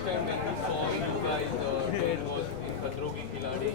first time when we saw you guys, there was in Khatron Ke Khiladi.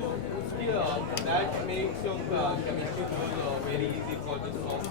So उसकी that makes your chemistry was very easy for this song.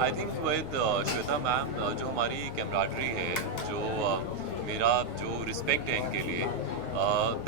I think with Shweta ma'am जो हमारी camaraderie है, जो मेरा जो respect है इनके लिए,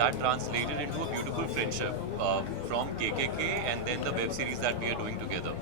that translated into a beautiful friendship from के and then the web series that we are doing together.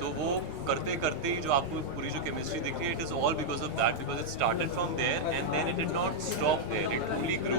तो वो करते करते ही जो आपको पूरी जो केमिस्ट्री दिख रही है, it is all because of that, because it started from there and then it did not stop there, it only grew.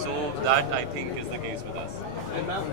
So that I think is the case with us. And ma'am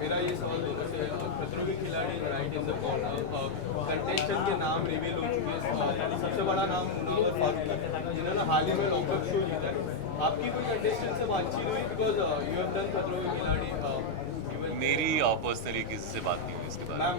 मेरा ये सवाल दोनों से Khatron Ke Khiladi right in the corner contestant के नाम reveal हो चुके हैं. सबसे बड़ा नाम मुनावर फारूकी जिन्होंने हाल ही में लॉकअप शो जीता है. आपकी कोई कंटेस्टेंट से बातचीत हुई बिकॉज यू हैव डन खतरों के खिलाड़ी? मेरी पर्सनली किसी से बात नहीं हुई इसके बारे में. मैम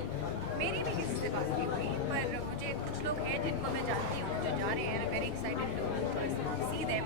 मेरी भी किसी से बात नहीं हुई, पर मुझे कुछ लोग हैं जिनको मैं जानती हूँ जो जा रहे हैं. Very excited to see them.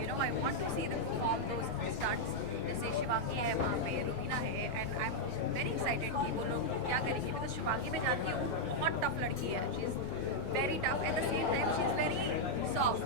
You know I want to see them perform those stunts. जैसे शिवांगी है वहाँ पे, रुबीना है, and I am very excited कि वो लोग क्या करेंगे. बिकॉज शिवांगी मैं जानती हूँ बहुत टफ लड़की है. She is very tough, at the same time she is very soft.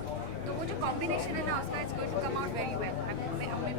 तो वो जो कॉम्बिनेशन है ना उसका, it's going to come out very well.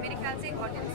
मेरे ख्याल से audience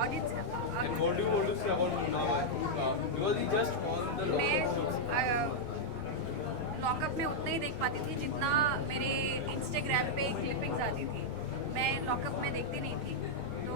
and what do you want to say about Munawar? Because he just won the lockup show. मैं लॉकअप में उतना ही देख पाती थी जितना मेरे इंस्टाग्राम पे क्लिपिंग्स आती थी. मैं लॉकअप में देखती नहीं थी. तो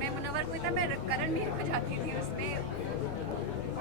मैं मुनव्वर को इतना, मैं करण मीर को जाती थी उसमें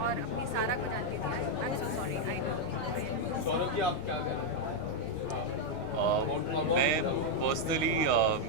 और अपनी सारा को जानती थी. I am so sorry. I know Saurabh ji आप क्या कह रहे हैं? मैं पर्सनली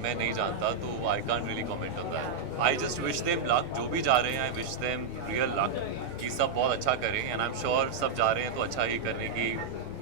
मैं नहीं जानता, तो I can't really comment on that. I just wish them luck. जो भी जा रहे हैं I wish them real luck कि सब बहुत अच्छा करें, एंड आई एम श्योर सब जा रहे हैं तो अच्छा ही करने की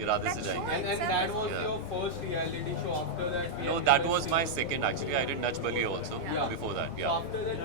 इरादे से जाएंगे. And that was your first reality show. After that, No, that was my second actually. I did Nach Bali also before that. So Yeah. after that,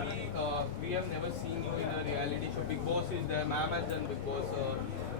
we have never seen you in a reality show. Big Boss is there. Ma'am has done Big Boss.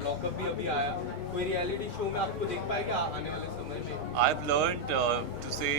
Lockup भी अभी आया. कोई reality show में आपको देख पाएगा आने वाले समय में? I've learned to say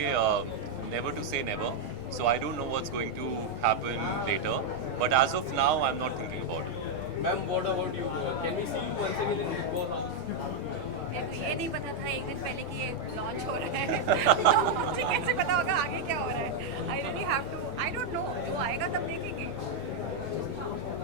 never to say never. So I don't know what's going to happen later. But as of now, I'm not thinking about it. Ma'am, what about you? Can we see you once again in Big Boss house? मेरे को ये नहीं पता था एक दिन पहले कि ये लॉन्च हो रहा है. मुझे कैसे पता होगा आगे क्या हो रहा है? I really have to, I don't know. जो आएगा तब देखेंगे.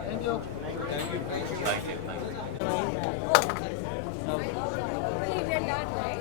Thank you. Thank you. Thank you. Thank you. Thank you.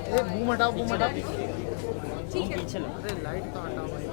A boom हटाओ बूम हटाओ. ठीक है. अरे लाइट तो हटाओ भाई.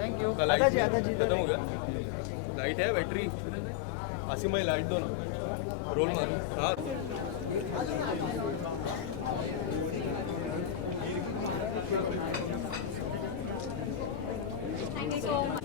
Thank you. लाइट खत्म हो गया. लाइट है बैटरी. आसिम भाई लाइट दो ना. रोल मारो. हाँ. Thank you so much.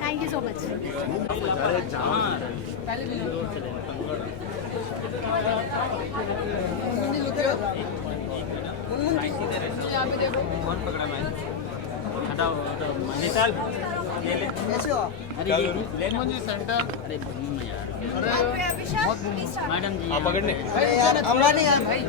Thank you so much. कौन पकड़ा मैं? हटाओ हटाओ निशाल ये ले. अरे ये ले मुझे सेंटर. अरे बूम यार. मैडम जी आप पकड़ने. अरे यार हमरा नहीं यार भाई.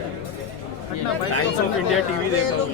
टाइम्स ऑफ इंडिया टीवी देख रहा हूँ.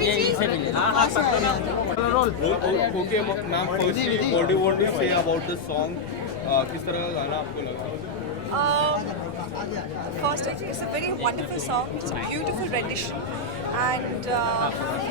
ये इसे भी ले. हाँ पकड़ो. Role. Okay ma'am, firstly what do you want to say about the song? किस तरह का गाना आपको लगा? Firstly, it's a very wonderful song. It's a beautiful rendition, and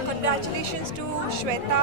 congratulations to Shweta,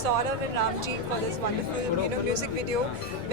Saurav, and Ramji for this wonderful, music video.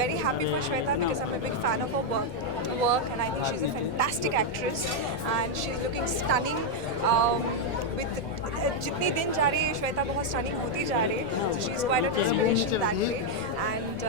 Very happy for Shweta because I'm a big fan of her work, and I think she's a fantastic actress, and she's looking stunning. With जितनी दिन जा रही है श्वेता बहुत stunning होती जा रही है. So she's quite an inspiration that way, and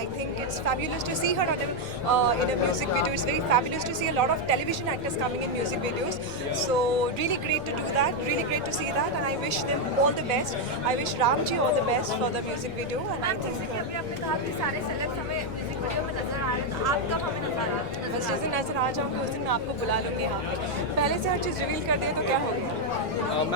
I think it's fabulous to see her in a music video. It's very fabulous to see a lot of television actors coming in music videos. So really great to do that. Really great to see that, and I wish them all the best. I wish Ramji all the best for the music video, and I think अभी आपने कहा कि सारे select हमें music video में नजर आ रहे हैं, तो आप कब हमें नजर आ रहे हैं? बस जिस दिन नजर आ जाऊँगी उस दिन मैं आपको बुला लूँगी यहाँ पे. पहले से हर चीज़ रिवील कर दे तो क्या होगा.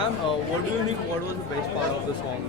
Ma'am, what do you think? What was the best part of the song?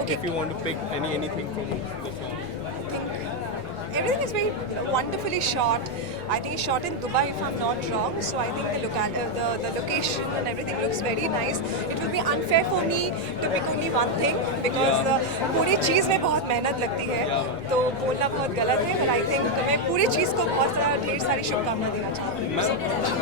Okay. If you want to pick anything from the song. I think everything is very wonderfully shot. I think it's shot in Dubai, if I'm not wrong. So I think the location and everything looks very nice. It will be unfair for me to pick only one thing because पूरी चीज़ में बहुत मेहनत लगती है, तो बोलना बहुत गलत है. But I think मैं पूरी चीज़ को बहुत ढेर सारी शुभकामनाएं देना चाहती हूँ. मैम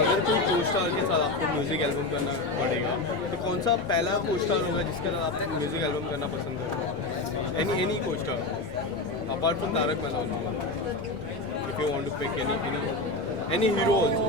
अगर कोई को स्टार के साथ आपको म्यूजिक एल्बम करना पड़ेगा तो कौन सा पहला को स्टार होगा जिसके साथ आप म्यूजिक एल्बम करना पसंद करेंगे? Any co star apart from Tarak Mehta, if you want to pick any hero also.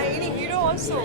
Any hero also.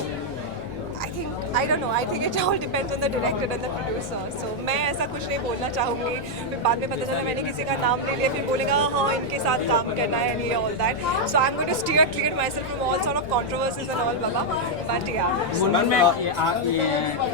I don't know. I think it all depends on the director and the producer. So मैं ऐसा कुछ नहीं बोलना चाहूँगी. फिर बाद में पता चला मैंने किसी का नाम ले लिया, फिर बोलेगा हाँ इनके साथ काम करना है and all that. So I'm going to steer clear myself from all sort of controversies and all, Baba. But yeah. Munmun में ये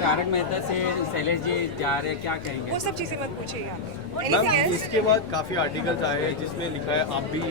तारक मेहता से शैलेश जी जा रहे हैं, क्या कहेंगे? वो सब चीज़ें मत पूछिए यहाँ. Ma'am Anything else? इसके बाद काफ़ी आर्टिकल्स आए हैं जिसमें लिखा है आप भी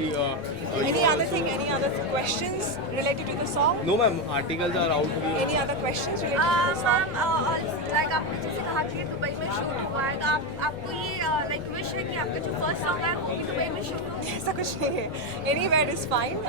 Any other thing? Any other questions related to the song? No ma'am articles are out. Any other questions related to the song? Ma'am like आपने जैसे कहा कि ये दुबई में शूट हुआ है, तो आपको ये लाइक विश है कि आपका जो फर्स्ट सॉन्ग है वो भी दुबई में शूट हो? ऐसा कुछ नहीं है. Anywhere is fine.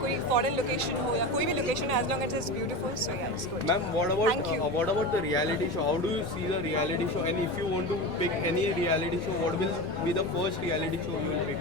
कोई foreign location हो या कोई भी location, as long as it's beautiful, so yeah, it's good. Ma'am, Thank you. what about the reality show? How do you see the reality show? And if you want to pick any reality show, what will be the first reality show you will pick?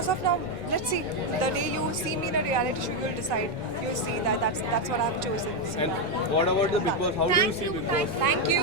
As of now, let's see. The day you see me in a reality show, you'll decide. You'll see that that's what I've chosen. So. And what about the Big Boss? How do you see Big Boss? Thank you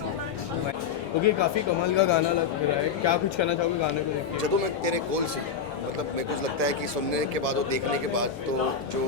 so much. Okay, काफी कमाल का गाना लग रहा है. क्या कुछ कहना चाहोगे गाने को लेकर? जदों मैं तेरे कोल से, मतलब मेरे को लगता है कि सुनने के बाद और देखने के बाद तो जो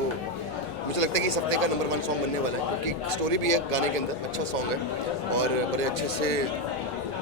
मुझे लगता है कि इस हफ्ते का नंबर 1 सॉन्ग बनने वाला है, क्योंकि स्टोरी भी है गाने के अंदर, अच्छा सॉन्ग है और बड़े अच्छे से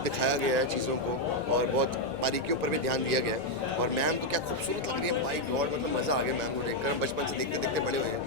दिखाया गया है चीज़ों को और बहुत बारीकियों पर भी ध्यान दिया गया है. और मैम तो क्या खूबसूरत लग रही है, बाई गॉड, मतलब मज़ा आ गया मैम को देखकर. बचपन से देखते देखते बड़े हुए हैं.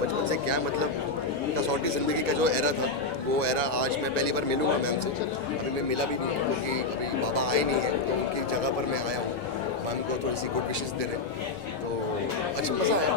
बचपन से क्या मतलब कसौटी ज़िंदगी का जो एरा था वो एरा आज मैं पहली बार मिलूँगा मैम से. अभी मैं मिला भी नहीं क्योंकि अभी बाबा आए नहीं है, तो उनकी जगह पर मैं आया हूँ. मैम को थोड़ी सी गुड विशेस दे रहे, तो अच्छा मज़ा आया.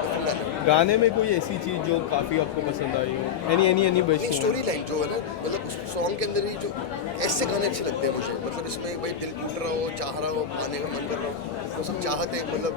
गाने में कोई ऐसी चीज़ जो काफ़ी आपको पसंद आई हो? एनी बेस्ट स्टोरी लाइन जो है ना, मतलब उस सॉन्ग के अंदर ही जो ऐसे गाने अच्छे लगते हैं मुझे. मतलब इसमें भाई दिल टूट रहा हो, चाह रहा हो, पाने का मन कर रहा हो, वो सब चाहते हैं. मतलब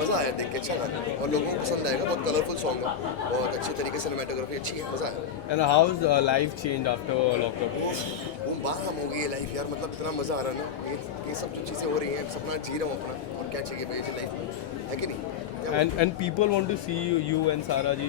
मज़ा आया देख के, अच्छा गाना और लोगों को पसंद आएगा. बहुत कलरफुल सॉन्ग है, बहुत अच्छे तरीके से सिनेमेटोग्राफी अच्छी है, मज़ा आया. And how is life change after lockup? वो बाहम हो गई है लाइफ यार. मतलब इतना मज़ा आ रहा है ना, ये सब जो चीज़ें हो रही हैं, सपना जी रहा हूँ अपना, और क्या चाहिए भाई लाइफ में, है कि नहीं? And people want to see you and Sara ji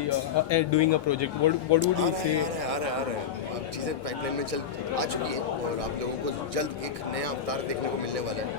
doing a project. What would you say? आ रहा है. अब चीज़ें पाइपलाइन में चल आ चुकी हैं और आप लोगों को जल्द एक नया अवतार देखने को मिलने वाला है.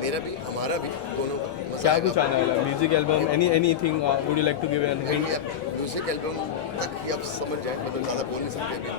मेरा भी, हमारा भी, दोनों का. मज़ा क्या आएगा. कुछ आने वाला? Music album, anything would you like to give an hint? Music album तक ही आप समझ जाए, मतलब ज़्यादा बोल नहीं सकते अभी,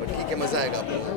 बट ठीक है, मज़ा आएगा आप लोगों को.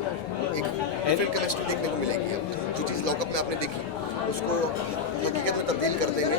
एक डिफरेंट केमिस्ट्री देखने को मिलेगी. अब जो चीज़ लॉकअप में आपने देखी उसको हकीकत में तब्दील कर देंगे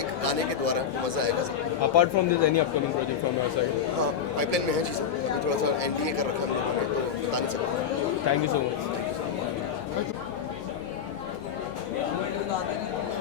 एक गाने के द्वारा, मज़ा आएगा. Apart from this, any upcoming project from your side? हाँ, पाइपलाइन में है चीज़ें. अभी थोड़ा सा NDA कर रखा है हम लोगों ने, तो बता नहीं सकते. Thank you so much.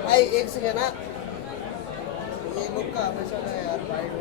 भाई एक सेकेंड ना, ये लोग का हमेशा का यार वाइड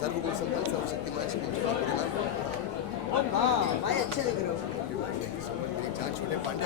सर्वगुण सर्वशक्तिमान हाँ भाई अच्छे दिख रहे हो. मेरे 4 छोटे पांडे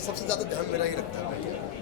सबसे ज़्यादा ध्यान मेरा ही रखता है.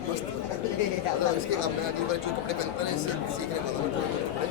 मस्त. मतलब इसके अब मैं अगली बार जो कपड़े पहनता है इससे सीखने वाला हूँ. कपड़े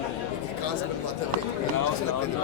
कहाँ से बनवाते हैं, अच्छे लगते हैं.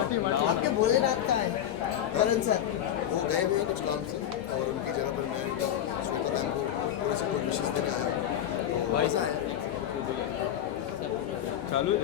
आपके भोलेनाथ का है करण सर, वो गए हुए हैं कुछ काम से और उनकी जगह पर मैं श्वेता मैम को थोड़े से कोई विशेष देने आया हूँ. मज़ा आया. चालू है.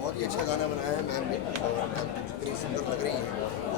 बहुत ही अच्छा गाना बनाया है मैम ने और मैम इतनी सुंदर लग रही हैं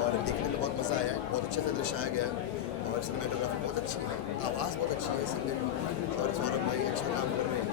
और देखने में बहुत मज़ा आया है. बहुत अच्छे से दर्शाया गया है और सिनेमेटोग्राफी बहुत अच्छी है, आवाज़ बहुत अच्छी है संदीप और सौरभ भाई अच्छा काम कर रहे हैं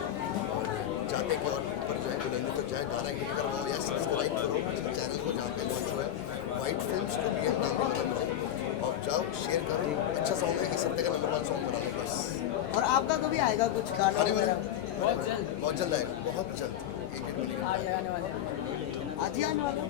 और चाहते हैं कि और ऊपर जाए, बुलंदी तक जाए. गाना हिट करवाओ या सब्सक्राइब करो चैनल को जहाँ पे लॉन्च हुआ है. वाइट फिल्म्स को भी हम नाम देना मुझे और जाओ शेयर करो. अच्छा सॉन्ग है, इस हफ्ते का नंबर 1 सॉन्ग बना लो बस. और आपका कभी आएगा कुछ गाना आने वाला वगैरह? बहुत जल्द आएगा, बहुत जल्द. एक मिनट आज ही आने वाले आज ही आग लगाने वाले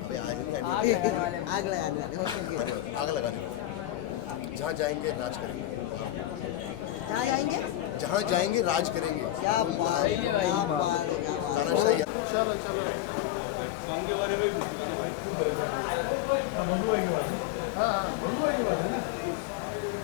ओके. आग लगाने वाले. जहाँ जाएंगे राज करेंगे. कहाँ जाएंगे? जहाँ जाएंगे राज करेंगे. क्या बात है, क्या बात है, क्या बात गाना सही है. सॉन्ग के बारे में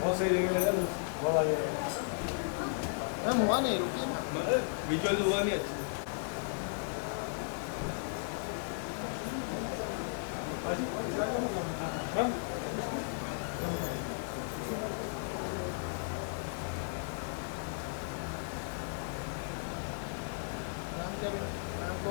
बहुत सही जगह लगा. मैम हुआ नहीं, रुकिए ना। विजुअल हुआ नहीं अच्छा।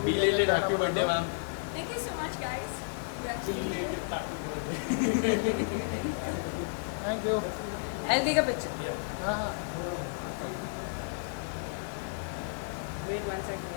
Belated happy birthday, ma'am. Thank you so much, guys. Thank you. हल्दी का पिक्चर. हाँ हाँ। Wait 1 second.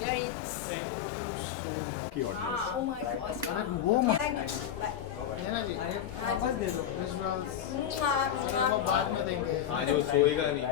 There it's. Oh my God. अरे वो है ना जी, वापस दे दो विजुअल्स, वो बाद में देंगे। आज वो सोएगा नहीं।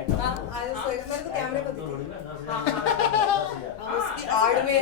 उसकी आड़ में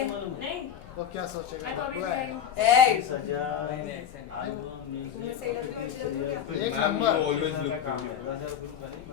वो क्या सोचेगा? एक Ma'am, number you always look good.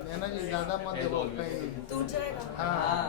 है ना जी, ज्यादा मत देखो कहीं। तू जाएगा हाँ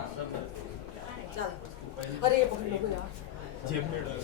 चल अरे ये पकड़ लो यार जेब में डाल।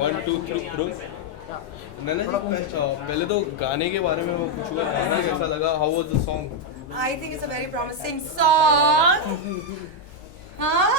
1 2 3 रुक। नैना जी पहले तो गाने के बारे में मैं पूछूंगा, गाना कैसा लगा? How was the song? I think it's a very promising song. हाँ?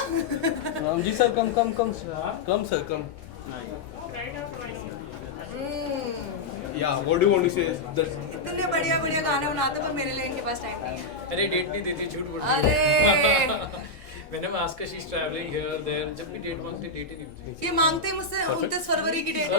Ramji sir come sir come. Yeah, what do you want to say? इतने बढ़िया बढ़िया गाने बनाते पर मेरे लिए इनके पास टाइम नहीं है। अरे डेट नहीं देती, झूठ बोल अरे मैंने ask she is travelling here there, जब भी डेट मांगते डेट ही नहीं होती। ये मांगते हैं मुझसे 29 फरवरी की डेट।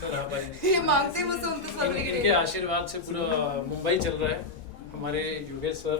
सर हाँ भाई, ये मांगते हैं मुझसे 29 फरवरी की इनके डेट। आशीर्वाद से पूरा मुंबई चल रहा है। हमारे योगेश सर,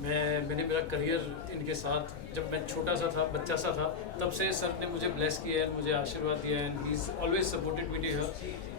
मैंने मेरा करियर इनके साथ, जब मैं छोटा सा था, बच्चा सा था, तब से सर ने मुझे ब्लेस किया है, मुझे आशीर्वाद दिया है, and he is always supported me here.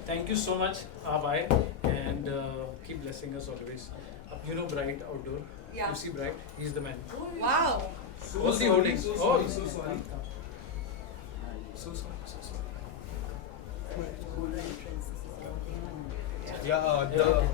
Thank you so much, आप आए and keep blessing us always. You know bright outdoor, Yeah. You see bright, he is the man. Wow. All the holdings, all. So sorry. Yeah,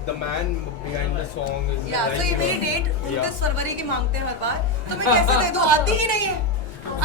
the man behind the song is. Yeah, so ये मेरी date 29 फरवरी की मांगते हैं हर बार, तो मैं कैसे दे दूँ? आती ही नहीं है,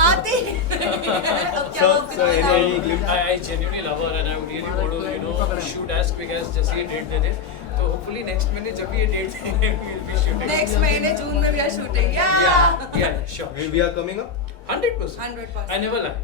आती ही नहीं है। अब क्या So any glimpse? I genuinely love her and I would really want to, you know, shoot as quick as जैसे ये डेट दे दे, तो hopefully next महीने जब भी ये डेट दे we'll be shooting. नेक्स्ट महीने जून में भी shooting. Yeah, sure. We are coming up. 100%. 100%. I never lie.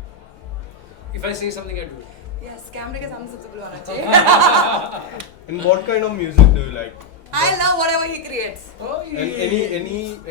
If I say something, I do it. Yes, कैमरे के सामने सबसे बुलाना चाहिए। And what kind of music do you like? I love whatever he creates. Oh, And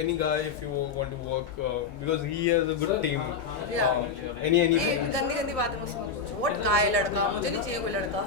any guy if you want to work because he has a good team. Yeah. Any ये गंदी गंदी बातें मुझसे मत पूछो। What guy लड़का? मुझे नहीं चाहिए कोई लड़का।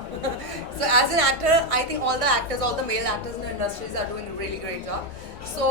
So as an actor, I think all the actors, all the male actors in the industries are doing a really great job. So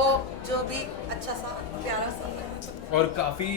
जो भी अच्छा सा प्यारा सा। और काफी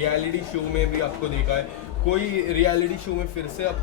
रियलिटी शो में भी आपको देखा है, कोई रियलिटी शो में फिर से आप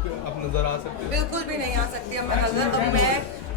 नजर आ सकते हैं? बिल्कुल भी नहीं आ सकती अब मैं नजर। अब मैं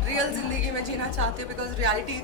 रियल जिंदगी में जीना चाहती हूँ because reality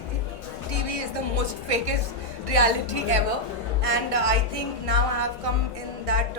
TV is the most fakest reality ever and I think now I have come in that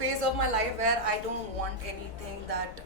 phase of my life where I don't want anything that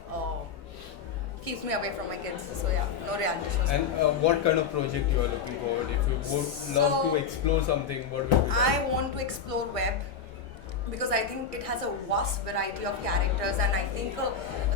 keeps me away from my kids. So yeah, no reality shows. And what kind of project you are looking forward? If you would love to explore something, what will be? I want to explore web because I think it has a vast variety of characters, and I think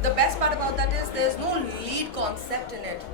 the best part about that is there's no lead concept in it,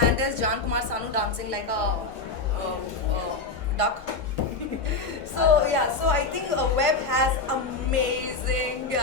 and there's Jan Kumar Sanu dancing like a duck. So yeah, so I think web has amazing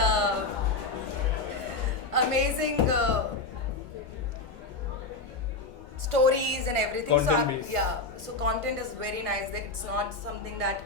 stories and everything. Content So based. yeah, so content is very nice. It's not something that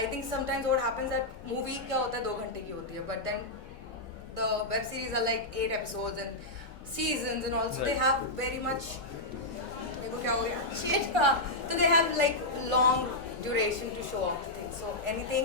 I think sometimes what happens that movie क्या होता है 2 घंटे की होती है, but then the web series are like 8 episodes and seasons and also they Right. have very much देखो क्या हो गया shit so they have like long duration to show off things. So anything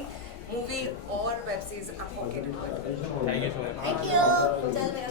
movie or web series I'm okay to do it. Thank you so much. Thank you. चल मेरा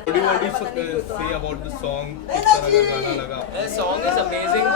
What do you want to say about the song? किस तरह का गाना लगा? The song is amazing.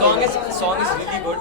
Song is really good.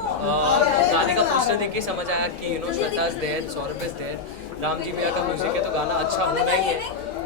गाने का poster देख के समझ आया कि Shweta is there, Saurabh is there, Ram ji Meera का म्यूजिक है तो गाना अच्छा होना ही है.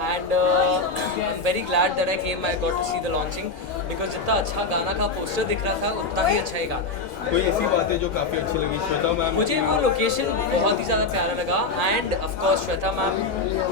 And I'm very glad that I came. I got to see the launching because जितना अच्छा गाना का पोस्टर दिख रहा था उतना ही अच्छा ही गाना. कोई ऐसी बात है जो काफ़ी अच्छी लगी श्वेता मैम? मुझे वो लोकेशन बहुत ही ज़्यादा प्यारा लगा and of course Shweta ma'am,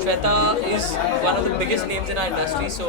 Shweta is one of the biggest names in our industry, so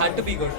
had to be good.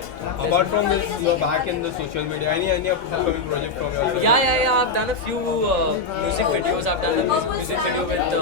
Apart from this, you're back in the social media. Any upcoming project from your side? Yeah. I've done a few music videos. I've done a music video with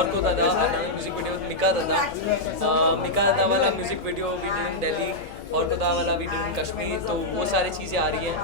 Orko Dada. I've done a music video with Mika Dada. Mika Dada वाला music video we did in Delhi. Orko Dada वाला we did in Kashmir. तो वो सारी चीज़ें आ रही हैं.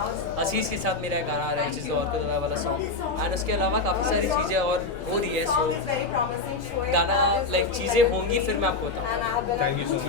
असीस के साथ मेरा गाना आ रहा है, which is the Orko Dada वाला song. And उसके अलावा काफ़ी सारी चीज़ें और हो रही है. So गाना like चीज़ें होंगी फिर मैं आपको बताऊँ. Thank you so much.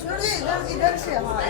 सुनो जी, इधर से हाँ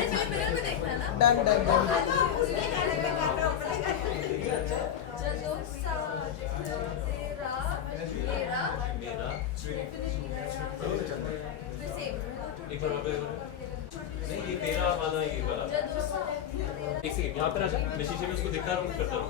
डन डन डन. एक बार नहीं, ये तेरा वाला ये वाला. एक सेकंड यहाँ पर आ जा, मैं शीशे में उसको दिखा रहा हूँ, करता हूँ.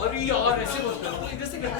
और यार ऐसे मत करो, इधर से कर.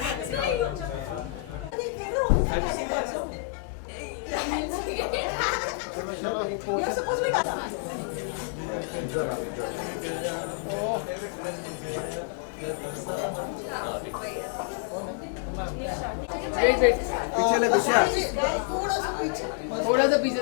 थोड़ा सा पीछे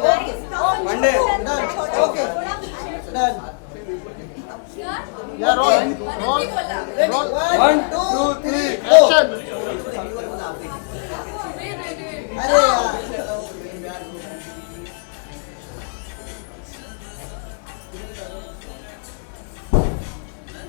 मंडे डन. Okay done. या रोल 1 2 3 एक्शन.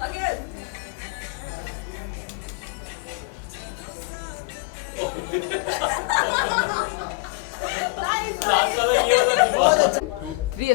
अरे यार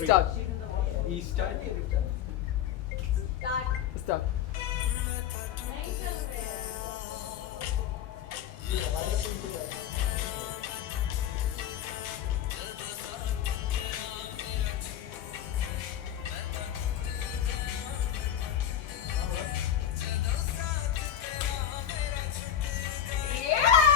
Start.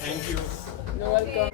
Thank you. You're welcome.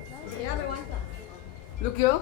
Look here.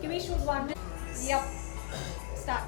Can we shoot one? Yep. Start.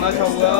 जानना चाहूँगा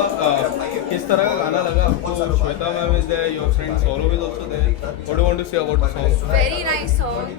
किस तरह का गाना लगा आपको? Shweta ma'am is there, your friend Saurabh is also there. What do you want to say about the song? Very nice song.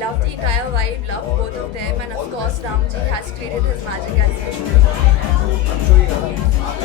Love the entire vibe. Love both of them, and of course Ramji has created his magic as usual.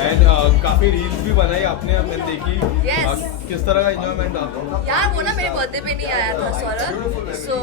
And काफी reels भी बनाई आपने, हमने देखी. Yes. किस तरह का enjoyment आता? यार वो ना मेरे बर्थडे पे नहीं आया था Saurabh, so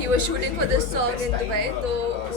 he was shooting for this song in Dubai. तो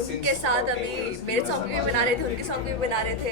उनके साथ अभी मेरे सॉन्ग भी बना रहे थे, उनके सॉन्ग भी बना रहे थे.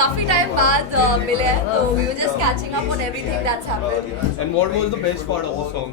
काफी टाइम बाद मिले हैं, तो we were just catching up on everything that's happened. And what was the best part of the song?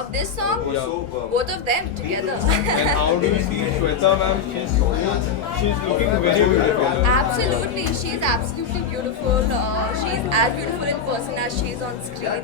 Of this song, Yeah. both of them together. And how do you see Shweta ma'am? She's looking very beautiful. Absolutely, she's absolutely beautiful. She's as beautiful in person as she is on screen,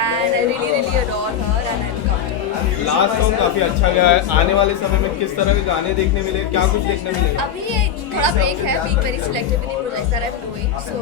and I really adore her, and I love her. Last song काफ़ी अच्छा गया है। आने वाले समय में किस तरह के गाने देखने मिले, क्या कुछ देखने मिलेगा? अभी ये थोड़ा ब्रेक है, being very selective with the projects that I'm doing. So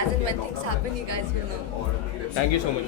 as and when things happen, you guys will know. Thank you so much.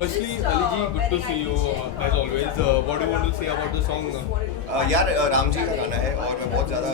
Firstly, Ali ji, good to see you as always. What do you want to say about the song? यार राम जी का गाना है और मैं बहुत ज़्यादा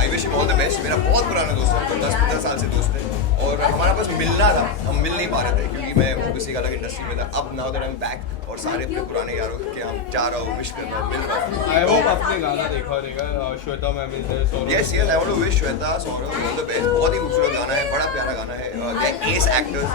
I wish him all the best. मेरा बहुत पुराना दोस्त है, 10-15 साल से दोस्त है और हमारा बस मिलना था, हम मिल नहीं पा रहे थे क्योंकि मैं ओबीसी एक अलग इंडस्ट्री में था। अब now that I am back और सारे अपने पुराने यारों के हम जा रहा हूँ, विश कर रहा हूँ, मिल रहा हूँ। I hope आपने गाना देखा होगा, Shweta ma'am is there, Saurabh. Yes, yes, I want to wish Shweta, Saurabh all the best. बहुत ही खूबसूरत गाना है, बड़ा प्यारा गाना है, दे एस एक्टर्स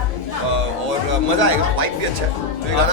और मज़ा आएगा, वाइब भी अच्छा है। तो ये गाना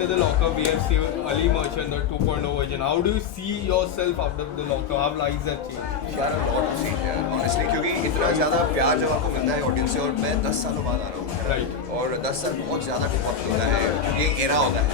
After the lockup, we have seen Ali Merchant, the 2.0 version. How do you see yourself after the lockup? How lives have changed? यार लॉट ऑफ सीन है ऑनेस्टली, क्योंकि इतना ज़्यादा प्यार जब आपको मिलता है ऑडियंस से और मैं 10 सालों बाद आ रहा हूँ Right. और 10 साल बहुत ज़्यादा वक्त होता है क्योंकि एक एरा होता है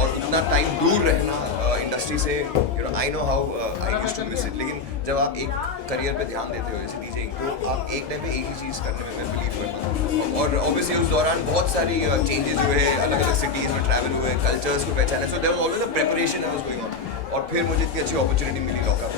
और उतना टाइम दूर रहना इंडस्ट्री से, you know I know how I used to miss it. लेकिन जब आप एक करियर पे ध्यान देते हो जैसे डीजेइंग, तो आप एक टाइम पे एक ही चीज़ करने में मैं बिलीव करता हूँ और ऑब्वियसली उस दौरान बहुत सारी चेंजेस हुए, अलग अलग सिटीज़ में ट्रैवल हुए, कल्चर्स को पहचाने, so there was always a preparation was going on. और फिर मुझे इतनी अच्छी अपॉर्चुनिटी मिली लॉकअप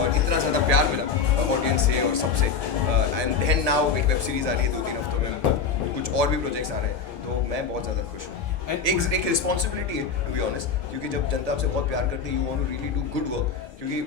और इतना ज़्यादा प्यार मिला ऑडियंस से और सबसे, एंड देन नाउ एक वेब सीरीज़ आ रही है 2-3 हफ्तों में, मतलब कुछ और भी प्रोजेक्ट्स आ रहे हैं, तो मैं बहुत ज़्यादा खुश हूँ। एक रिस्पॉन्सिबिलिटी है टू बी ऑनेस्ट, क्योंकि जब जनता आपसे बहुत प्यार करती है, you want to really do good work, क्योंकि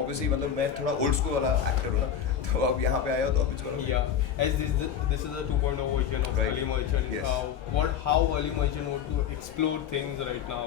ऑब्वियसली मतलब मैं थोड़ा ओल्ड स्कूल वाला एक्टर हूँ ना, तो अब यहाँ पे आया हो तो अब इसको Yeah, as this is the 2.0 version of Right. Ali Merchant. Yes. How Ali Merchant want to explore things right now?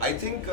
I think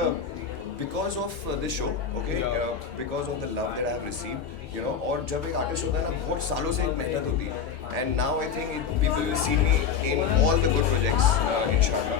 because of this show, okay, Yeah. because of the love that I have received, you know, और जब एक artist होता है ना, बहुत सालों से एक मेहनत होती है, and now I think people will see me in all the good projects, inshallah,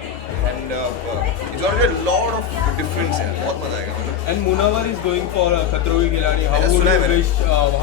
and it's already a lot of difference है, बहुत मजा आएगा मतलब। And Munawar is going for Khatro Ke Khiladi. ऐसा सुना है मैंने।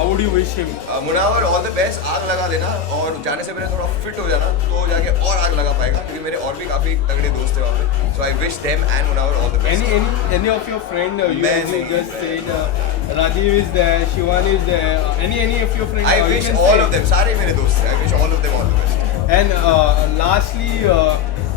How would you wish him? Munawar all the best, आग लगा देना और जाने से पहले थोड़ा फिट हो जाना, तो जाके और आग लगा पाएगा, क्योंकि मेरे और भी काफ़ी तगड़े दोस्त हैं वहाँ पे, so I wish them and Munawar all the best. Any of your friend? You मैं actually नहीं। just said Rajiv is there, Shivani is there. Any of your friends? I you wish can all say. of them, सारे मेरे दोस्त हैं, I wish all of them all the best. And lastly,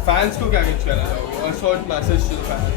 fans को क्या कुछ कहना चाहोगे? A short message to the fans.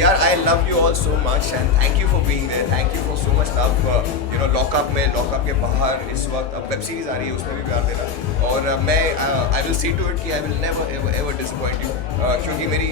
यार I love you all so much and thank you for being there, thank you for so much love. You know, lockup में, lockup के बाहर इस वक्त अब वेब सीरीज़ आ रही है, उसमें भी प्यार देना और मैं I will see to it कि I will never ever disappoint you, क्योंकि मेरी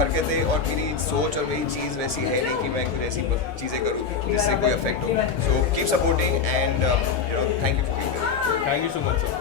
हरकतें और मेरी सोच और मेरी चीज़ वैसी है नहीं कि मैं कुछ ऐसी चीज़ें करूँ जिससे कोई अफेक्ट हो। So keep supporting and you know, thank you for being there. Thank you so much, sir.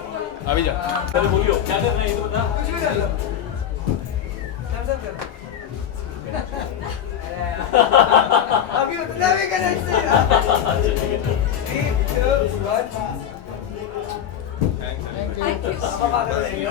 अभी जा। चलो बोलियो क्या कर रहे हैं ये तो बता। अभी उतना भी करना चाहिए। 3, 2, 1 Thanks. Thank you.